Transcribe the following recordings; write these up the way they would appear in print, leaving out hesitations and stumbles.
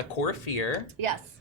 a core fear. Yes.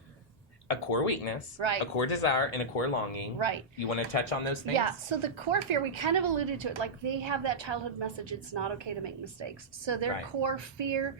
A core weakness. Right. A core desire and a core longing. Right. You want to touch on those things? Yeah, so the core fear, we kind of alluded to it, like they have that childhood message, it's not okay to make mistakes. So their core fear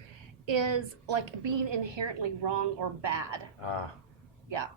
is like being inherently wrong or bad. Yeah.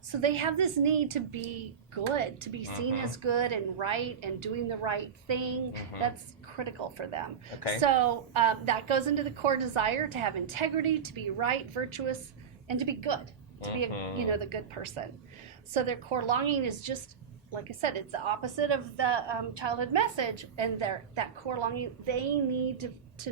So they have this need to be good, to be seen as good and right and doing the right thing. That's critical for them. Okay. So that goes into the core desire to have integrity, to be right, virtuous, and to be good, to be the good person. So their core longing is just, like I said, it's the opposite of the childhood message. And that core longing, they need to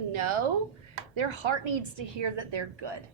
know, their heart needs to hear that they're good.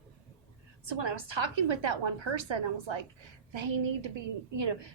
So when I was talking with that one person, I was like, they need to be,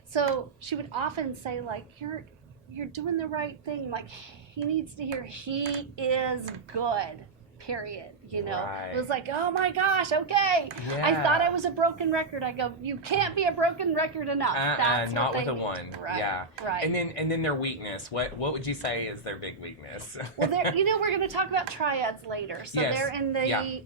so she would often say, like, you're doing the right thing. Like, he needs to hear he is good, period. Right. It was like, oh my gosh, okay. Yeah. I thought I was a broken record. I go, you can't be a broken record enough. That's not what with they a one. Right. Yeah. Right. And then their weakness. What would you say is their big weakness? Well, we're going to talk about triads later. So yes. they're in the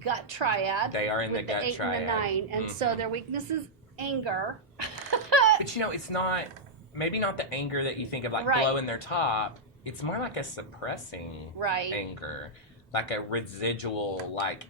gut triad. They are in the with gut the 8 triad. and the 9. And so their weakness is anger. But it's not, maybe not the anger that you think of, like Right. blowing their top. It's more like a suppressing anger, like a residual, like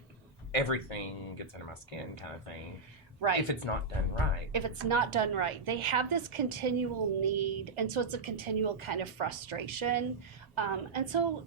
everything gets under my skin kind of thing. Right. If it's not done right. If it's not done right. They have this continual need, and so it's a continual kind of frustration. And so,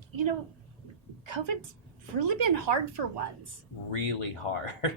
COVID's really been hard for ones. Really hard.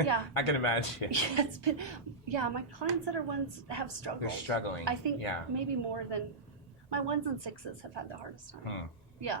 Yeah. I can imagine. Yeah, it's been, my clients that are ones have struggled. They're struggling. I think maybe more than my 1s and 6s have had the hardest time. Yeah.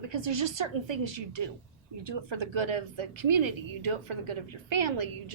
Because there's just certain things you do. You do it for the good of the community. You do it for the good of your family.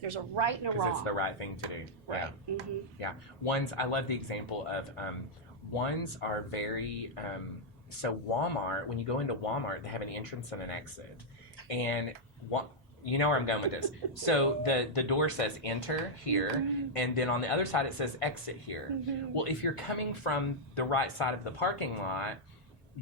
There's a right and a wrong. Because it's the right thing to do. Right. Yeah. Mm-hmm. Yeah. Ones, I love the example of ones are very, so Walmart, when you go into Walmart, they have an entrance and an exit. And you know where I'm going with this. So the door says enter here, and then on the other side it says exit here. Well, if you're coming from the right side of the parking lot,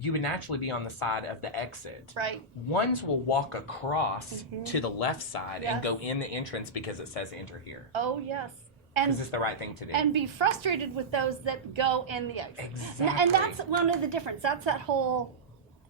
you would naturally be on the side of the exit. Right. Ones will walk across to the left side and go in the entrance because it says enter here. Oh, yes. Because it's the right thing to do. And be frustrated with those that go in the exit. Exactly. And that's one of the difference. That's that whole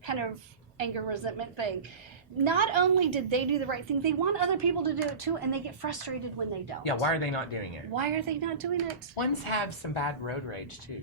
kind of anger, resentment thing. Not only did they do the right thing, they want other people to do it too, and they get frustrated when they don't. Yeah, why are they not doing it? Why are they not doing it? Ones have some bad road rage too.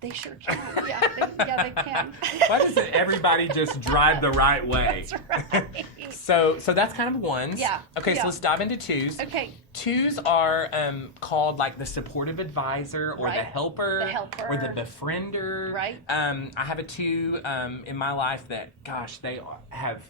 They sure can. They can. Why doesn't everybody just drive the right way? That's right. So that's kind of ones. Yeah. Okay, so let's dive into 2s. Okay. 2s are called like the supportive advisor or the helper. Or the befriender. Right. I have a 2 in my life that, gosh, they have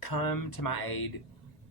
come to my aid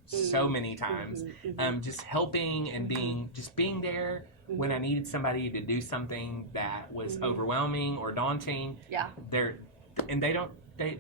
so many times. Just helping and being there when I needed somebody to do something that was overwhelming or daunting. Yeah. They're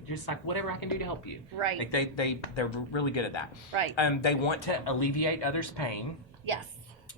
just like, whatever I can do to help you. Right. Like they're really good at that. Right. They want to alleviate others' pain. Yes.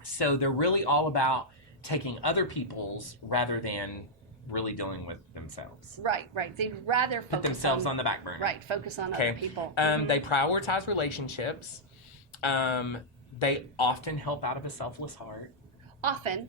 So they're really all about taking other people's rather than really dealing with themselves. Right. They'd rather put themselves on the back burner. Right. Focus on other people. They prioritize relationships. They often help out of a selfless heart. Often,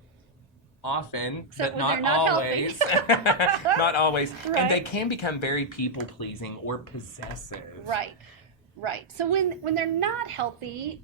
but not always. Not always. Right. And they can become very people-pleasing or possessive. Right. So when they're not healthy,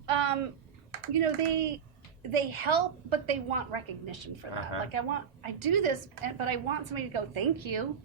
they help, but they want recognition for that. Like I do this, but I want somebody to go, thank you.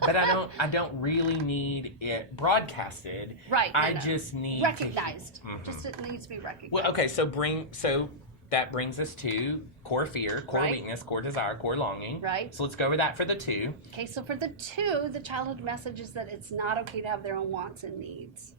But I don't really need it broadcasted. Right. I just need recognized. Just it needs to be recognized. Well, okay. So that brings us to core fear, core weakness, core desire, core longing. Right. So let's go over that for the 2. Okay. So for the 2, the childhood message is that it's not okay to have their own wants and needs.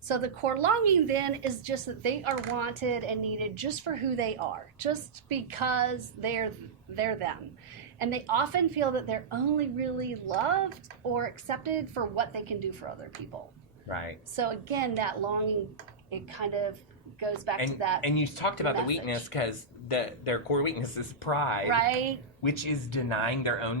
So the core longing then is just that they are wanted and needed just for who they are, just because they're them. And they often feel that they're only really loved or accepted for what they can do for other people. Right. So again, that longing, it kind of goes back to that. And you talked about the weakness because their core weakness is pride. Right. Which is denying their own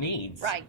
needs. Right.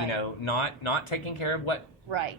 Not taking care of what. Right.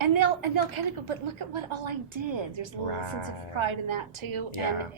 And they'll kind of go, but look at what all I did. There's a little sense of pride in that too. Yeah.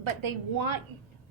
But they want.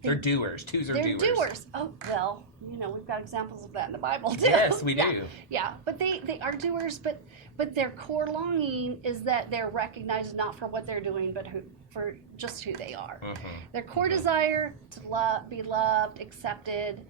They're doers. Twos are they're doers. doers. Oh well, we've got examples of that in the Bible too. Yes, we do. Yeah, but they are doers. But their core longing is that they're recognized not for what they're doing, but for just who they are. Mm-hmm. Their core desire to be loved, accepted,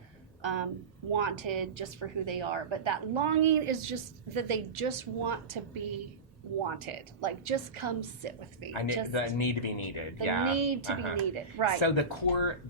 wanted, just for who they are. But that longing is just that they just want to be wanted. Like, just come sit with me. The need to be needed. The need to be needed. Right. So the core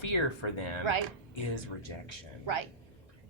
fear for them is rejection. Right.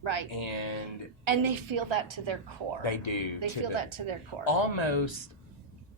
Right. And they feel that to their core. They do. They feel that to their core. Almost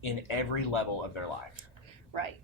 in every level of their life. Right.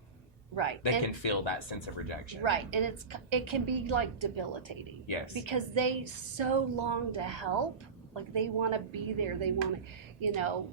Right. They can feel that sense of rejection. Right. And it can be like debilitating. Yes. Because they so long to help. Like, they want to be there. They want to,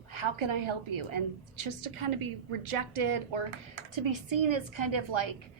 how can I help you? And just to kind of be rejected or to be seen as kind of like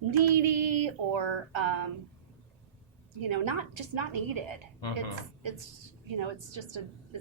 needy or, not needed. Mm-hmm. It's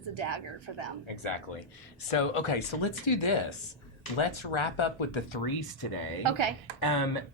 a dagger for them. Exactly. So, okay, so let's do this. Let's wrap up with the threes today. Okay.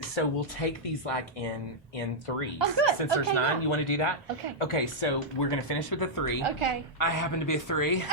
So we'll take these like in threes. Oh, good. Since there's 9, you want to do that? Okay. Okay, so we're going to finish with a 3. Okay. I happen to be a 3.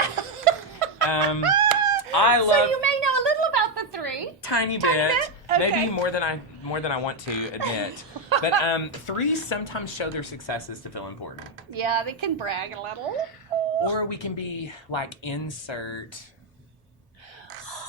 So you may know a little about the 3. Tiny bit. Okay. Maybe more than I want to admit. But 3s sometimes show their successes to feel important. Yeah, they can brag a little. Or we can be like insert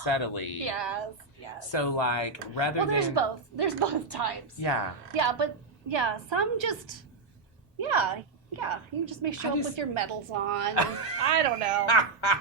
subtly. Yes. So like rather than there's both types. Yeah. Yeah, but some just you just may show up with your medals on. I don't know.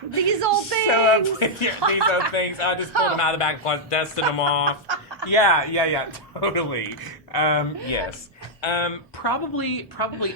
These old things. Show up with these old things. I just pulled them out of the back closet, dusted them off. Yeah, totally. Yes. Probably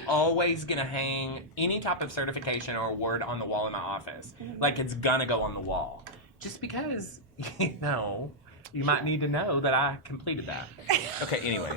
always gonna hang any type of certification or award on the wall in my office. Mm-hmm. Like, it's gonna go on the wall. Just because, you might need to know that I completed that. Okay, anyway.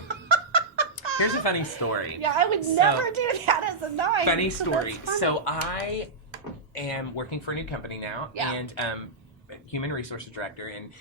Here's a funny story. Yeah, I would never do that as a 9. Funny so story. that's funny. So I am working for a new company now, Yeah. and human resources director, and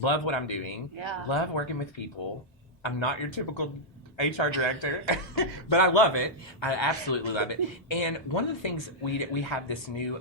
love what I'm doing. Yeah. Love working with people. I'm not your typical HR director, but I love it. I absolutely love it. And one of the things, we have this new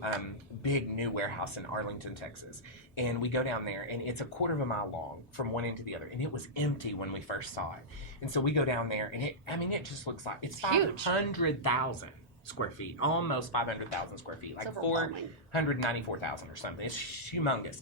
big new warehouse in Arlington, Texas, and we go down there, and it's a quarter of a mile long from one end to the other, and it was empty when we first saw it. And so we go down there, and it just looks like it's 500,000 square feet, almost 500,000 square feet, like 494,000 or something. It's humongous.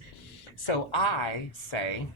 So I say,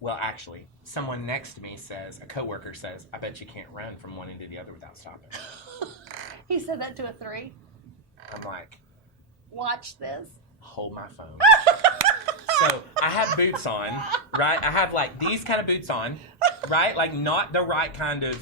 well, actually, someone next to me says, a coworker says, I bet you can't run from one end to the other without stopping. He said that to a 3. I'm like, watch this. Hold my phone. So I have boots on, right? I have like these kind of boots on, right? Like not the right kind of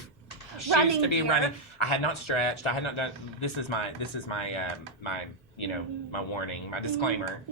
shoes running to be gear. running. I had not stretched. I had not done. This is my my warning, my disclaimer.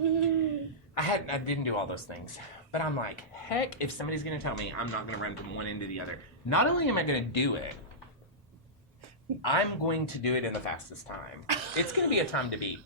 I didn't do all those things, but I'm like, heck, if somebody's gonna tell me I'm not gonna run from one end to the other, not only am I gonna do it, I'm going to do it in the fastest time. It's gonna be a time to beat.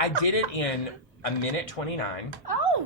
I did it in 1:29. Oh.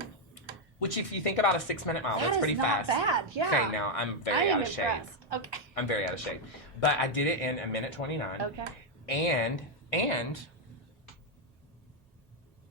Which, if you think about a 6-minute mile, that's pretty fast. That is not bad, yeah. Okay, now I'm very out of shape. Okay. I'm very out of shape. But I did it in 1:29. Okay. And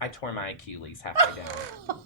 I tore my Achilles halfway down.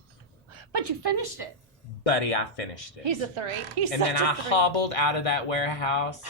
But you finished it. Buddy, I finished it. He's a 3. And then I hobbled out of that warehouse.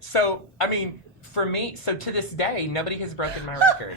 So, I mean, for me, so to this day, nobody has broken my record.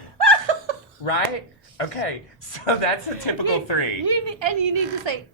Right? Okay, so that's a typical 3. You need to say,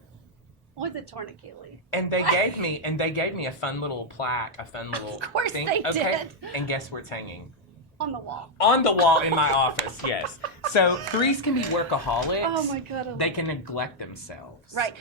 was it torn Achilles? And they gave me a fun little plaque, a fun little Of course thing. they Okay. did. And guess where it's hanging? On the wall. On the wall in my office, yes. So 3s can be workaholics. Oh my God. They can neglect themselves. Right.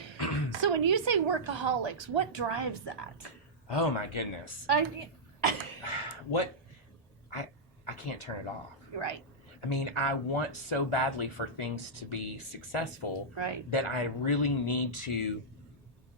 So when you say workaholics, what drives that? Oh my goodness. What? I can't turn it off. Right. I mean, I want so badly for things to be successful, right, that I really need to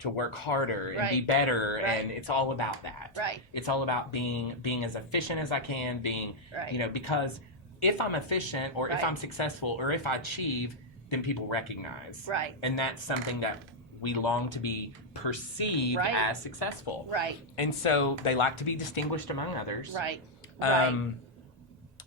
work harder and right, be better, right, and it's all about that. Right. It's all about being as efficient as I can, being, right, because if I'm efficient or if Right. I'm successful or if I achieve, then people recognize. Right. And that's something that we long to be perceived Right. as successful. Right. And so they like to be distinguished among others. Right.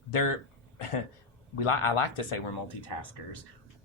They're I like to say we're multitaskers.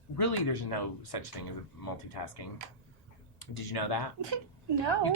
Really, there's no such thing as multitasking. Did you know that? No.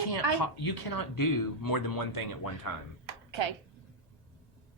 You cannot do more than one thing at one time. Okay.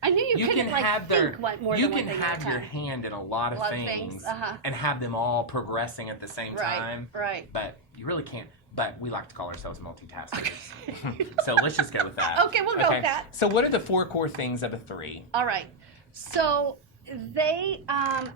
I knew you couldn't think more you than one can thing have at a your time. hand in a lot of things Uh-huh. and have them all progressing at the same time. Right. But you really can't. But we like to call ourselves multitaskers. So let's just go with that. Okay, we'll go with that. So what are the 4 core things of a 3? All right. So they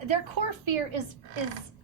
their core fear is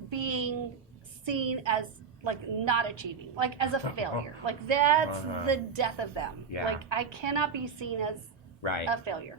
being seen as like not achieving, like as a failure. Like that's the death of them. Yeah. Like I cannot be seen as Right. a failure.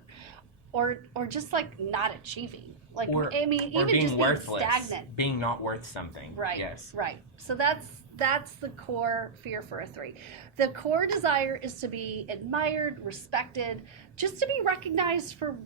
Or just like not achieving. Like Or even being just worthless, being stagnant. being not worth something. Right. Yes. Right. So that's the core fear for a 3. The core desire is to be admired, respected, just to be recognized for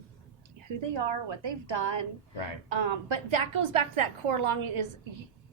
who they are, what they've done. Right. But that goes back to that core longing is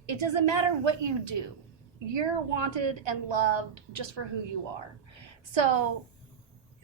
it doesn't matter what you do. You're wanted and loved just for who you are. So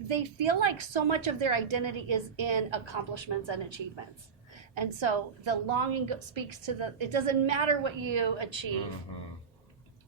they feel like so much of their identity is in accomplishments and achievements. And so the longing speaks to it doesn't matter what you achieve. Mm-hmm.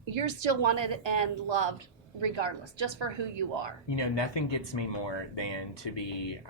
You're still wanted and loved regardless, just for who you are. You know, nothing gets me more than to be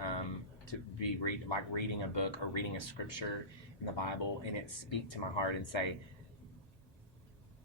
reading a book or reading a scripture in the Bible and it speak to my heart and say,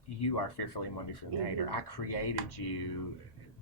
you are fearfully and wonderfully made, or I created you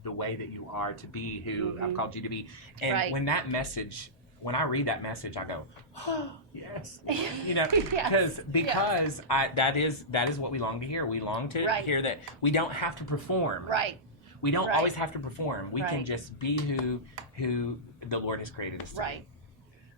the way that you are to be who I've called you to be. And when I read that message, I go, oh, yes. You know, because that is what we long to hear. We long to hear that we don't have to perform. Right. We don't always have to perform. We can Right. just be who the Lord has created us to Right.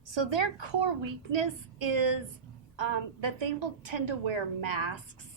So their core weakness is that they will tend to wear masks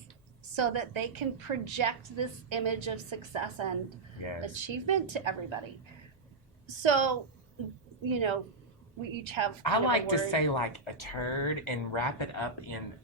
so that they can project this image of success and achievement to everybody. So, you know, we each have I kind of like a to word. say like a turd and wrap it up in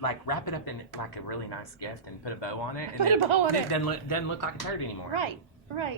like a really nice gift and put a bow on it. And Put a bow on it it. doesn't look like a turd anymore. Right.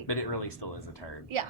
But it really still is a turd. Yeah.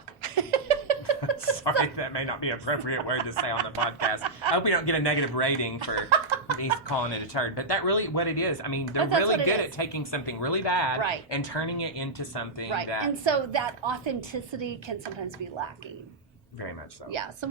Sorry, that may not be an appropriate word to say on the podcast. I hope we don't get a negative rating for me calling it a turd. But that really what it is. I mean, they're really good at taking something really bad and turning it into something that... And so that authenticity can sometimes be lacking. Very much so. Yeah, so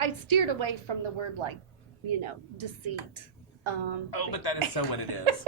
I steered away from the word like, you know, deceit. But that is so what it is.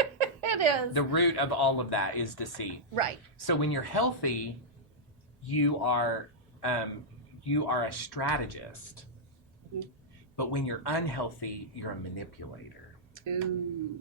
It is. The root of all of that is deceit. Right. So when you're healthy, you are a strategist. Mm-hmm. But when you're unhealthy, you're a manipulator. Ooh.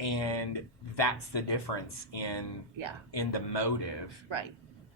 And that's the difference in the motive. Right.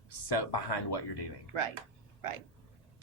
So behind what you're doing. Right.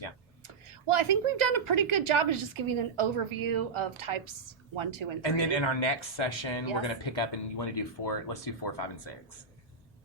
Yeah. Well, I think we've done a pretty good job of just giving an overview of types 1, 2, and 3. And then in our next session, we're going to pick up and you want to do 4. Let's do 4, 5, and 6.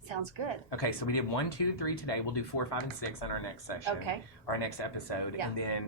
Sounds good. Okay, so we did 1, 2, 3 today. We'll do 4, 5, and 6 on our next session. Okay. Our next episode. Yeah. And then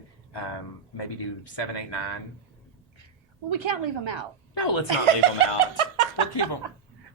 maybe do 7, 8, 9. Well, we can't leave them out. No, let's not leave them out. We'll keep them.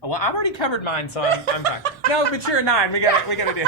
Well, I've already covered mine, so I'm fine. No, but you're a 9. We gotta do.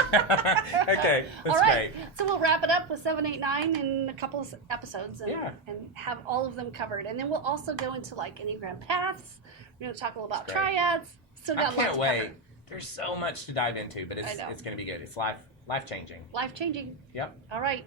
Okay, that's all right. great. So we'll wrap it up with 7, 8, 9 in a couple of episodes and have all of them covered. And then we'll also go into like Enneagram paths. We're going to talk a little about triads. Still got I can't lots to wait. cover. There's so much to dive into, but it's going to be good. It's life changing. Life changing. Yep. All right.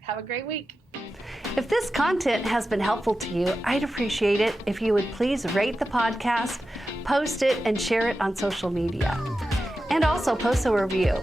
Have a great week. If this content has been helpful to you, I'd appreciate it if you would please rate the podcast, post it, and share it on social media. And also post a review.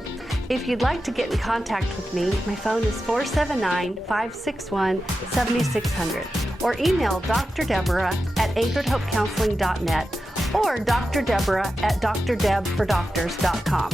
If you'd like to get in contact with me, my phone is 479-561-7600 or email Dr. Deborah at anchoredhopecounseling.net or Dr. Deborah at drdebfordoctors.com.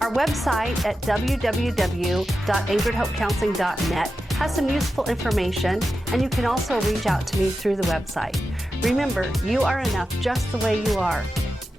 Our website at www.anchoredhopecounseling.net has some useful information, and you can also reach out to me through the website. Remember, you are enough just the way you are,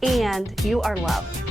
and you are loved.